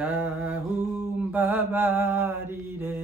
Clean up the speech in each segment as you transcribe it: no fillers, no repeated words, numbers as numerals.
Mbabarira, umbabarire,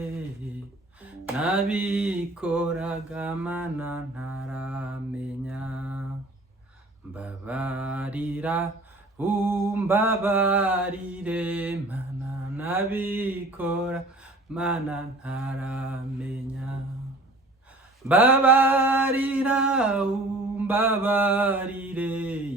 nabikoraga mana ntaramenya. Mbabarira, umbabarire, mana nabikora mana ntaramenya. Mbabarira, umbabarire,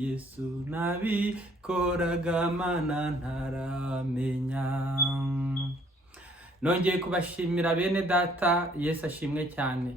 Yesu nabikoraga mana ntaramenya. Nongeye kubashimira bene data, Yesu ashimwe cyane.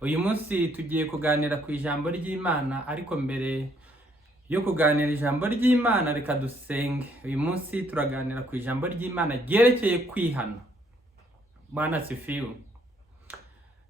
Uyu munsi tugiye kuganira ku ijambo ry'Imana, ariko mbere yo kuganira ijambo ry'Imana reka dusenge. Uyu munsi turaganira ku ijambo ry'Imana ryerekeye kwihana. Bwana sifiwe.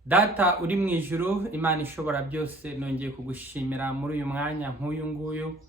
Data uri mu ijuru, Imana ishobora byose, nongeye kugushimira muri uyu mwanya nk'uyu nguyu.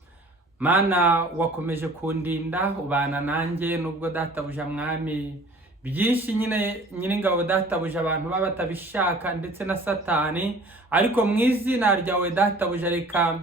Mana wakomeje kundinda, ubana nanjye nubwo databuja mwami byinshi nyir'ingabo databuja abantu baba batabishaka ndetse na Satani, ariko mu izina ryawe databuja reka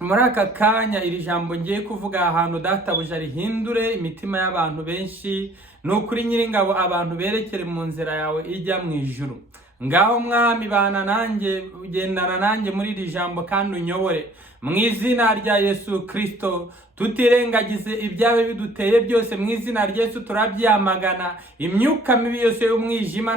muri aka kanya iri jambo ngiye kuvuga ahantu databuja rihindure imitima y'abantu benshi. Nukuri nyir'ingabo abantu berekere mu nzira yawe ijya mu ijuru. Ngaho mwami bana nanjye, ugendana nanjye muri iri jambo kandi unyobore mu izina rya Yesu Kristo. Tutirengagize ibyawe biduteye byose, mu izina rya Yesu turabyamagana. Imyuka mibi yose y'umwijima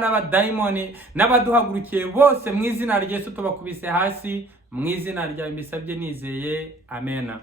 n'abadayimoni n'abaduhagurukiye bose, mu izina rya Yesu tubakubise hasi, mu izina ryawe mbisabye nizeye, amena.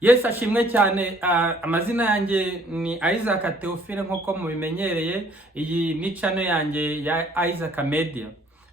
Yesu ashimwe cyane. Amazina yanjye ni Isaac Theophile nk'uko mubimenyereye. Iyi ni channel yanjye ya Isaac Media,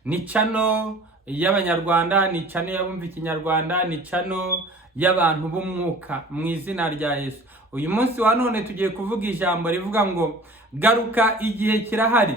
ni channel y'abanyarwanda, ni channel y'abumva ikinyarwanda, ni channel y'abantu b'umwuka, mu izina rya Yesu. Uyu munsi wa none tugiye kuvuga ijambo rivuga ngo garuka, igihe kirahari.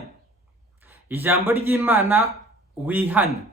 Ijambo ry'Imana, wihana.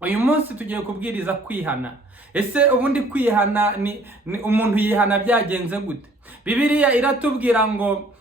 Uyu munsi tugiye kubwiriza kwihana. Ese ubundi kwihana ni umuntu yihana byagenze gute? Bibiliya iratubwira ngo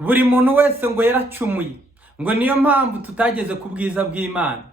buri muntu wese ngo yaracumuye, ngo niyo mpamvu tutageze ku bwiza bw'Imana.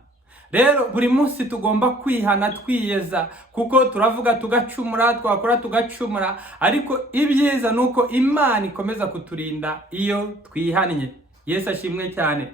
Rero buri munsi tugomba kwihana, twiyeza, kuko turavuga tugacumura, twakora tugacumura, ariko ibyiza nuko Imana ikomeza kuturinda iyo twihannye. Yesu ashimwe cyane.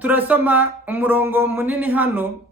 Turasoma umurongo munini hano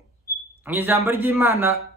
mu ijambo ry'Imana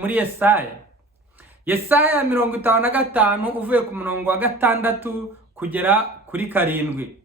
muri Yesaya 55 uvuye ku murongo wa 6 kugera kuri 7.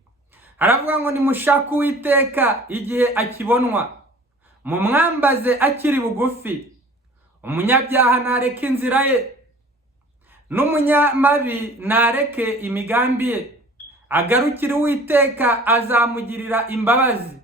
Haravuga ngo nimushake Uwiteka igihe akibonwa, mumwambaze akiri bugufi. Umunyabyaha nareke inzira ye, n'umunyamabi nareke imigambi ye. Agarukire Uwiteka azamugirira imbabazi,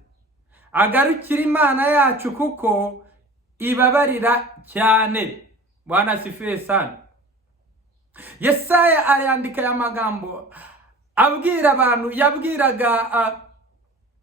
agarukire Imana yacu kuko ibabarira cyane. Bwana sifiwe sana. Yesaya arandika ya magambo abwira abantu, yabwiraga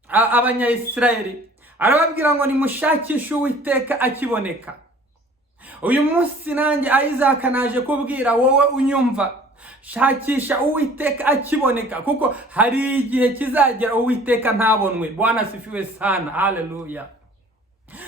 abanyayisirayeli, arababwira ngo nimushakishe Uwiteka akiboneka. Uyu munsi nanjye Isaac naje kubwira wowe unyumva, shakisha Uwiteka akiboneka, kuko hari igihe kizagera Uwiteka ntabonwe. Bwana sifiwe sana. Haleluya.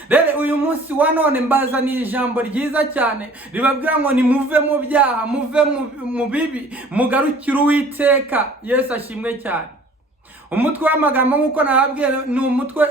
Rero uyu munsi wa none mbaza ni ijambo ryiza cyane ribabwira ngo nimuve mu byaha, muve mu bibi, mugarukire Uwiteka. Yesu ashimwe cyane. Umutwe w'amagambo nk'uko nababwiye ni umutwe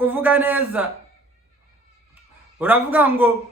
uvuga neza. Uravuga ngo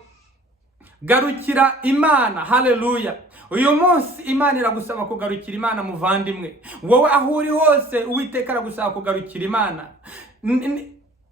garukira Imana. Haleluya. Uyu munsi Imana iragusaba kugarukira Imana muvandimwe. Wowe aho uri hose Uwiteka aragusaba kugarukira Imana.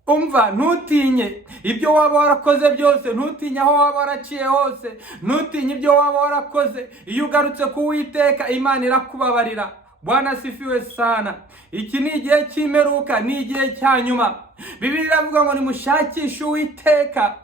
Umva, ntutinye ibyo waba warakoze byose, ntutinye aho waba waraciye hose, ntutinye ibyo waba warakoze. Iyo ugarutse ku Uwiteka, Imana irakubabarira. Bwana sifiwe sana. Iki ni igihe cy'imperuka, ni igihe cya nyuma. Bibiliya iravuga ngo nimushakishe Uwiteka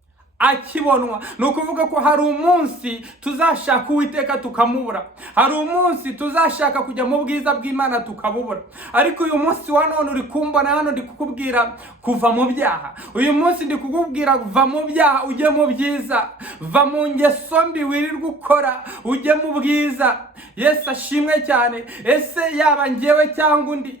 akibonwa. Nukuvuga ko hari umunsi tuzashaka Uwiteka tukamubura, hari umunsi tuzashaka kujya mu bwiza bw'Imana tukabubura. Ariko uyu munsi wa none uri kumbona hano, ndi kukubwira kuva mu byaha. Uyu munsi ndi kukubwira va mu byaha ujye mu byiza, va mu ngeso mbi wirirwa ukora ujye mu bwiza. Yesu ashimwe cyane. Ese yaba njyewe cyangwa undi,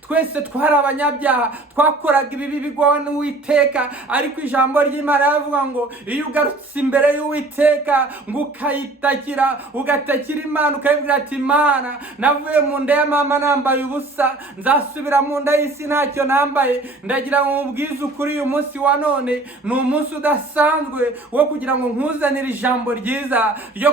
twese twari abanyabyaha, twakoraga ibibi bigowe n'Uwiteka, ariko ijambo ry'Imana yavuga ngo iyo ugarutse imbere y'Uwiteka ngo ukayitakira, ugatakira Imana, ukayibwira ati Imana, navuye mu nda ya mama nambaye ubusa, nzasubira mu nda y'isi ntacyo nambaye. Ndagira ngo mubwize ukuri, uyu munsi wa none ni umunsi udasanzwe wo kugira ngo nkuzanire ijambo ryiza ryo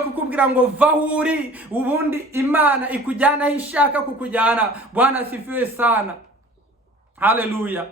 kukubwira ngo va aho uri, ubundi Imana ikujyana aho ishaka kukujyana. Bwana asifiwe sana. Haleluya.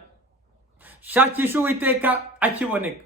Shakisha Uwiteka akiboneka.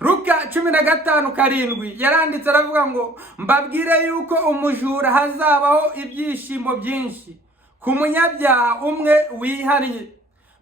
Luka 15:7 yaranditse aravuga ngo mbabwire yuko umujura hazabaho ibyishimo byinshi ku munyabyaha umwe wihannye.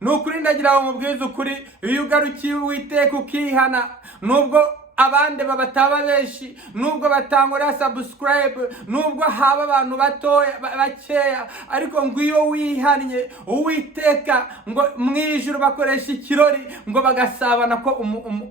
Nukuri ndagira ngo mubwize ukuri, iyo ugarukiye Uwiteka ukihana, nubwo abandi babataba benshi, nubwo batangora subscribe, nubwo haba abantu batoya bakeya, ariko ngo iyo wihannye Uwiteka ngo mwijuru bakoresha ikirori ngo bagasabana ko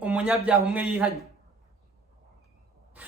umunyabyaha umwe yihannye.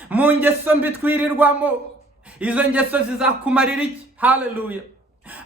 Mu ngeso mbi twirirwamo, izo ngeso zizakumarira iki? Haleluya.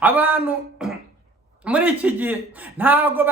Abantu muri iki gihe ntago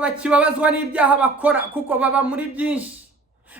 bakibabazwa n'ibyaha bakora, kuko baba muri byinshi,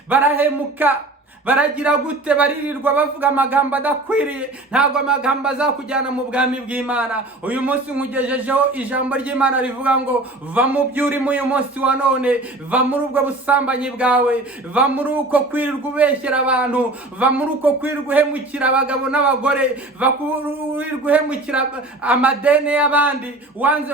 barahemuka, baragira gute, baririrwa bavuga amagambo adakwiriye. Ntago amagambo azakujyana mu bwami bw'Imana. Uyu munsi nkugejejeho ijambo ry'Imana rivuga ngo va mu byo urimo uyu munsi wa none, va muri ubwo busambanyi bwawe, va muri uko kwirirwa ubeshyera abantu, va muri uko kwirirwa uhemukira abagabo n'abagore, va kwirirwa uhemukira amadeni y'abandi wanze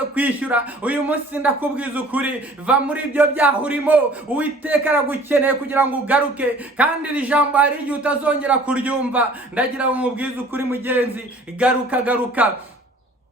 kwishyura. Uyu munsi ndakubwiza ukuri, va muri ibyo byaha urimo. Uwiteka aragukeneye kugira ngo ugaruke, kandi iri jambo hari igihe utazongera kuryumva. Ndagira ngo mubwize ukuri mugenzi, garuka.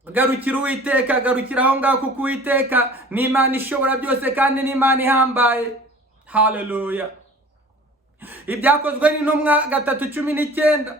Garukira Uwiteka, garukira aho ngaho, kuko Uwiteka ni Imana ishobora byose kandi ni Imana ihambaye. Haleluya. Ibyakozwe n'Intumwa 3:19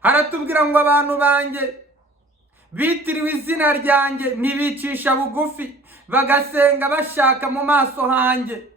haratubwira ngo abantu banjye bitiriwe izina ryanjye ntibicisha bugufi bagasenga bashaka mu maso hanjye.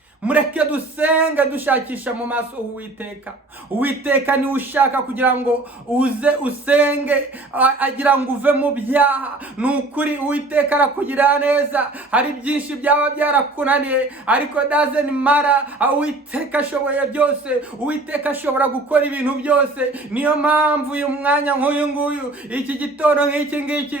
Mureke dusenge dushakisha mu maso Uwiteka. Uwiteka ni ushaka kugira ngo uze usenge, agira ngo uve mu byaha. Nukuri Uwiteka arakugira neza. Hari byinshi byaba byarakunaniye, ariko doesn't matter. Uwiteka ashoboye byose. Uwiteka ashobora gukora ibintu byose. Niyo mpamvu uyu mwanya nk'uyu nguyu, iki gitondo nk'iki ngiki,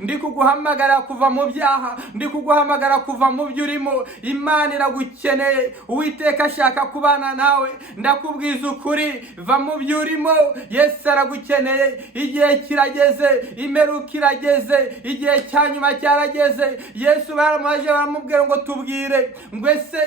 ndi kuguhamagara kuva mu byaha, ndi kuguhamagara kuva mu byo urimo. Imana iragukeneye. Uwiteka ashaka kubana nawe. Ndakubwiza ukuri, va mu byo urimo. Yesu aragukeneye. Igihe kirageze, imperuka irageze, igihe cya nyuma cyarageze. Yesu baramuhaje baramubwira ngo tubwire ngo ese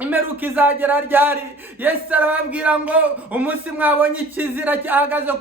imperuka izagera ryari? Yesu arababwira ngo umunsi mwabonye ikizira cyahagaze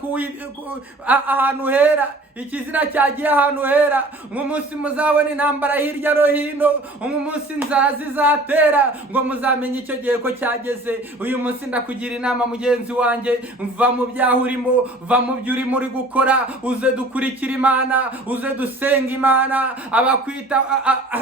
ahantu hera, ikizira cyagiye ahantu hera, nk'umunsi muzabona intambara hirya no hino, nk'umunsi inzara zizatera, ngo muzamenye icyo gihe ko cyageze. Uyu munsi ndakugira inama mugenzi wanjye, va mu byaha urimo, va mu byo urimo uri gukora, uze dukurikira Imana, uze dusenga Imana. Abakwita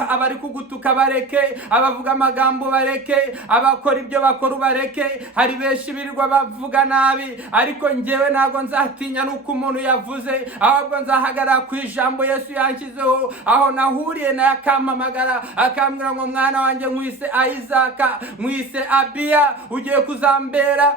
abari kugutuka bareke, abavuga amagambo bareke, abakora ibyo bakora ubareke. Hari benshi birirwa bavuga nabi, ariko njyewe ntago nzatinya nuko umuntu yavuze, ahubwo nzahagarara ku ijambo Yesu yanshyizeho. Aho nahuriye naye akampamagara akambwira ngo mwana wanjye nkwise Isaac, nkwise Abiya, ugiye kuzambera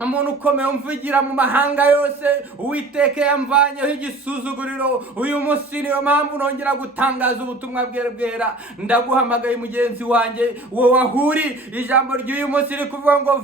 umuntu ukomeye umvugira mu mahanga yose. Uwiteka yamvanyeho igisuzuguriro. Uyu munsi niyo mpamvu nongera gutangaza ubutumwa bwera. Ndaguhamagaye mugenzi wanjye, wowe wahuri, ijambo ry'uyu munsi riri kuvuga ngo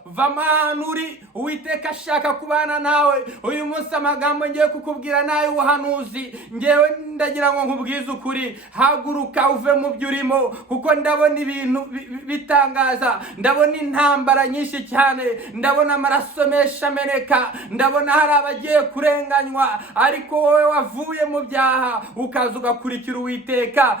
vamo ahantu uri. Uwiteka ashaka kubana nawe. Uyu munsi amagambo ngiye kukubwira nawe ubuhanuzi. Ngewe ndagira ngo nkubwize ukuri, haguruka uve mu byo urimo, kuko ndabona ibintu bitangaza. Ndabona intambara nyinshi cyane, ndabona amaraso menshi ameneka, ndabona hari abagiye kurenganywa. Ariko wowe wavuye mu byaha ukaza ugakurikira Uwiteka,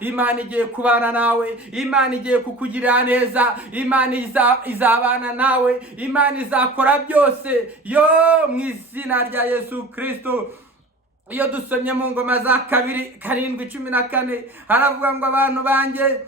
Imana igiye kubana nawe. Imana igiye kukugirira neza. Imana izabana nawe. Imana izakora byose yo mu izina rya Yesu Kristo. Iyo dusomye mu Ngoma za 2:7-14 haravuga ngo abantu banjye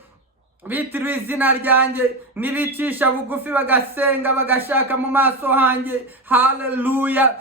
bitiriwe izina ryanjye nibicisha bugufi bagasenga bagashaka mu maso hanjye. Haleluya.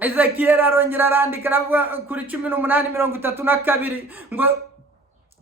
Ezekiyeli arongera arandika aravuga kuri 18:32 ngo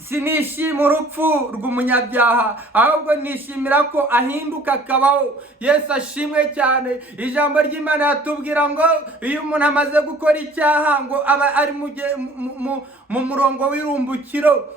sinishima urupfu rw'umunyabyaha, ahubwo nishimira ko ahinduka akabaho. Yesu ashimwe cyane. Ijambo ry'Imana yatubwira ngo iyo umuntu amaze gukora icyaha ngo aba ari mu murongo w'irumbukiro.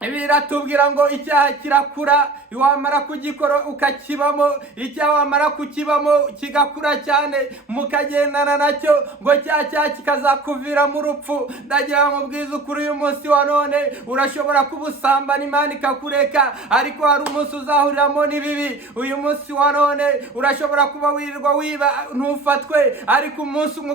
Biratubwira ngo icyaha kirakura, wamara kugikora ukakibamo, icyaha wamara kukibamo kigakura cyane mukagendana nacyo, ngo cyaha kikazakuvira mu rupfu. Ndagira ngo mbwize ukuri uyu munsi wa none urashobora kubusambana Imana ikakureka, ariko hari umunsi uzahuriramo n'ibibi. Uyu munsi wa none urashobora kuba wirirwa wiba ntufatwe, ariko umunsi umwe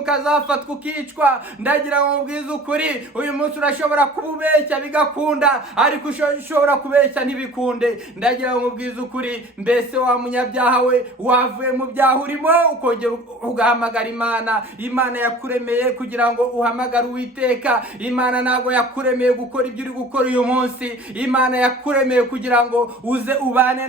ukazafatwa ukicwa. Ndagira ngo mbwize ukuri uyu munsi urashobora kububeshya bigakunda, ariko ushobora kubeshya ntibikunde. Ndagira ngo mbwize ukuri, mbese wa munyabyaha we wavuye mu byaha urimo ukongera ugahamagara Imana. Imana yakuremeye kugira ngo uhamagare Uwiteka. Imana ntabwo yakuremeye gukora ibyo uri gukora uyu munsi. Imana yakuremeye kugira ngo uze ubane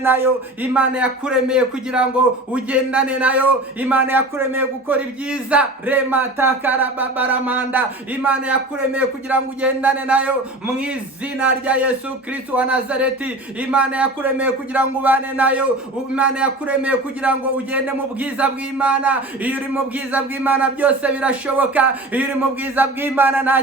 nayo. Imana yakuremeye kugira ngo ugendane nayo. Imana yakuremeye gukora ibyiza. Rema takara babaramanda. Imana yakuremeye kugira ngo ugendane nayo mu izina rya Yesu Kristo wa Nazareti. Imana yakuremeye kugira ngo ubane nayo. Imana yakuremeye kugira ngo ugende mu bwiza bw'Imana. Iyo uri mu bwiza bw'Imana byose birashoboka. Iyo uri mu bwiza bw'Imana nta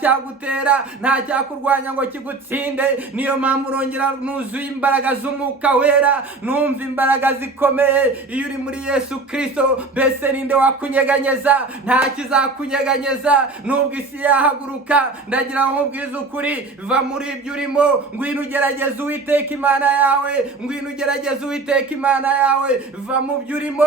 cyagutera, nta cyakurwanya ngo kigutsinde. Niyo mpamvu urongera nuzuye imbaraga z'Umwuka Wera, numva imbaraga zikomeye. Iyo uri muri Yesu Kristo, mbese ninde wakunyeganyeza? Nta kizakunyeganyeza. Nubwo isi yahaguruka, ndagira ngo nkubwize ukuri, va muri ibyo urimo, ngwino ugerageze Uwiteka Imana yawe. Ngwino ugerageze Uwiteka Imana yawe, va mu byo urimo.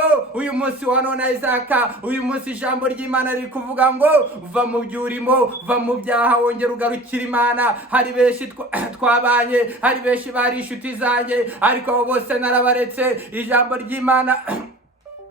Uyu munsi wa none Isaka, uyu munsi ijambo ry'Imana riri kuvuga ngo va mu byo urimo, va mu byaha, wongera ugarukira Imana. Hari benshi twabanye, hari benshi bari inshuti zanjye, ariko abo bose narabaretse. Ijambo ry'Imana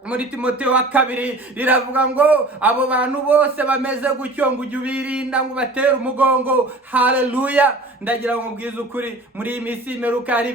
muri Timoteyo wa 2 riravuga ngo abo bantu bose bameze gutyo ngo ujye ubirinda ngo batere umugongo. Haleluya. Ndagira ngo mbwize ukuri, muri iyi minsi imeruka hari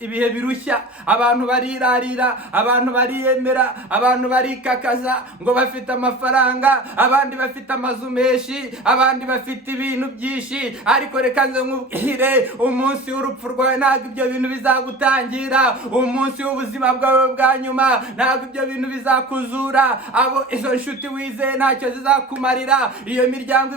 ibihe birushya. Abantu barirarira, abantu bariyemera, abantu barikakaza ngo bafite amafaranga, abandi bafite amazu menshi, abandi bafite ibintu byinshi. Ariko reka nze nkubwire, umunsi w'urupfu rwawe ntabwo ibyo bintu bizagutangira. Umunsi w'ubuzima bwawe bwa nyuma ntabwo ibyo bintu bizakuzura. Abo izo nshuti wizeye ntacyo zizakumarira. Iyo miryango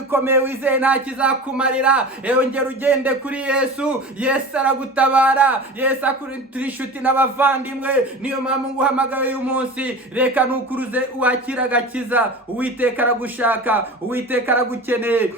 ikomeye wizeye ntacyo izakumarira. Ongera ugende kuri Yesu. Yesu aragutabara. Yesu akuri inshuti n'abavandimwe. Niyo mpamvu nguhamagaye uyu munsi, reka nukuruze wakira agakiza. Uwiteka aragushaka, Uwiteka aragukeneye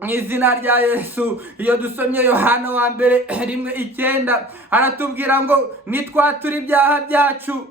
mu izina rya Yesu. Iyo dusomye Yohana wa mbere 1:9 aratubwira ngo nitwatura ibyaha byacu,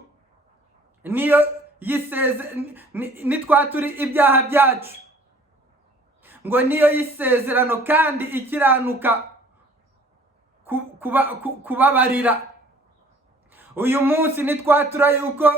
niyo nitwatura ibyaha byacu ngo niyo yisezerano kandi ikiranuka kubabarira. Uyu munsi nitwatura yuko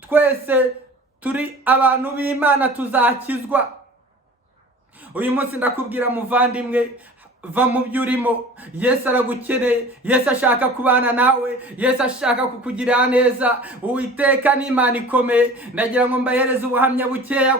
twese turi abantu b'Imana tuzakizwa. Uyu munsi ndakubwira muvandimwe, va mu byo urimo. Yesu aragukeneye. Yesu ashaka kubana nawe. Yesu ashaka kukugirira neza. Uwiteka ni Imana ikomeye. Ndagira ngo mbahereze ubuhamya bukeya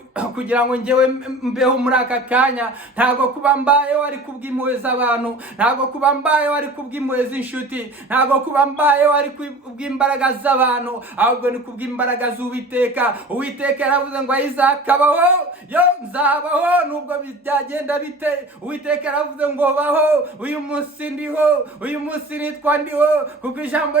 kugira ngo njyewe mbeho muri aka kanya. Ntabwo kuba mbayeho ari kubw'impuhwe z'abantu, ntabwo kuba mbayeho ari kubw'impuhwe z'inshuti, ntabwo kuba mbayeho ari kubw'imbaraga z'abantu, ahubwo ni kubw'imbaraga z'Uwiteka. Uwiteka yaravuze ngo izakabaho, yo nzabaho nubwo byagenda bite. Uwiteka yaravuze ngo baho. Uyu munsi ndiho, uyu munsi nitwa ndiho, kuko ijambo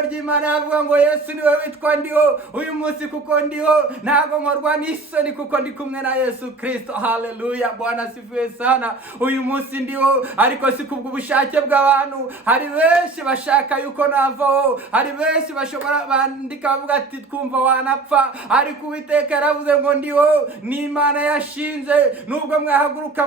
ry'Imana yavuga ngo Yesu niwe witwa ndiho. Uyu munsi kuko ndiho ntabwo nkorwa n'isoni, kuko ndi kumwe na Yesu Kristo. Haleluya. Bwana asifiwe sana. Uyu munsi ndiho, ariko si kubw'ubushake bw'abantu. Hari benshi bashaka yuko navaho, hari benshi bashobora bandika bavuga ati twumva wanapfa, ariko Uwiteka yaravuze ngo ndiho. Ni Imana yashinze. Nubwo mwahaguruka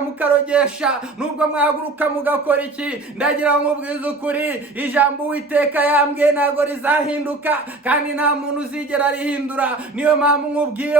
mukarogesha, nubwo mwahaguruka ugakora iki? Ndagira ngo ubwize ukuri, ijambo Uwiteka yambwiye ntabwo rizahinduka kandi nta muntu uzigera rihindura. Niyo mpamvu nkubwiye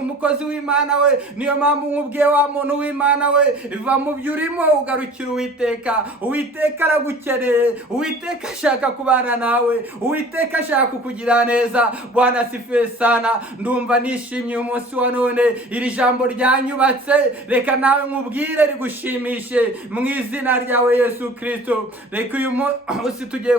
umukozi w'Imana we, niyo mpamvu nkubwiye wa muntu w'Imana we, va mu byo urimo ugarukira Uwiteka. Uwiteka aragukeneye, Uwiteka ashaka kubana nawe, Uwiteka ashaka kukugira neza. Bwana asifiwe sana. Ndumva nishimye umunsi wa none, iri jambo ryanyubatse, reka nawe nkubwire rigushimishe mu izina ryawe Yesu Kristo. Reka uyu munsi tugiye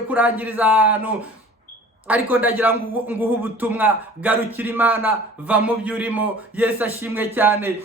kurangiriza ahantu, ariko ndagira ngo nguhe ubutumwa, garukira Imana, va mu byo urimo. Yesu ashimwe cyane.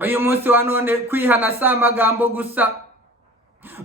Uyu munsi wa none kwihana si amagambo gusa,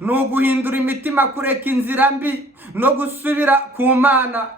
ni uguhindura imitima, kureka inzira mbi no gusubira ku Mana.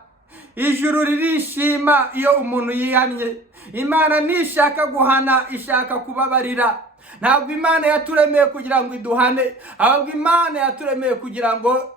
Ijuru ririshima iyo umuntu yihannye. Imana ntishaka guhana, ishaka kubabarira. Ntabwo Imana yaturemeye kugira ngo iduhane, ahubwo Imana yaturemeye kugira ngo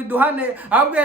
iduhane, ahubwo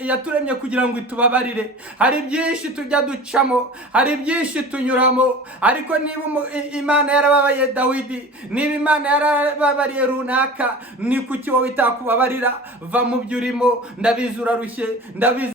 yaturemye kugira ngo itubabarire. Hari byinshi tujya ducamo, hari byinshi tunyuramo, ariko niba Imana yarababaye Dawidi, niba Imana yarababariye runaka, ni kuki wowe itakubabarira? Va mu byo urimo. Ndabizi urarushye, ndabizi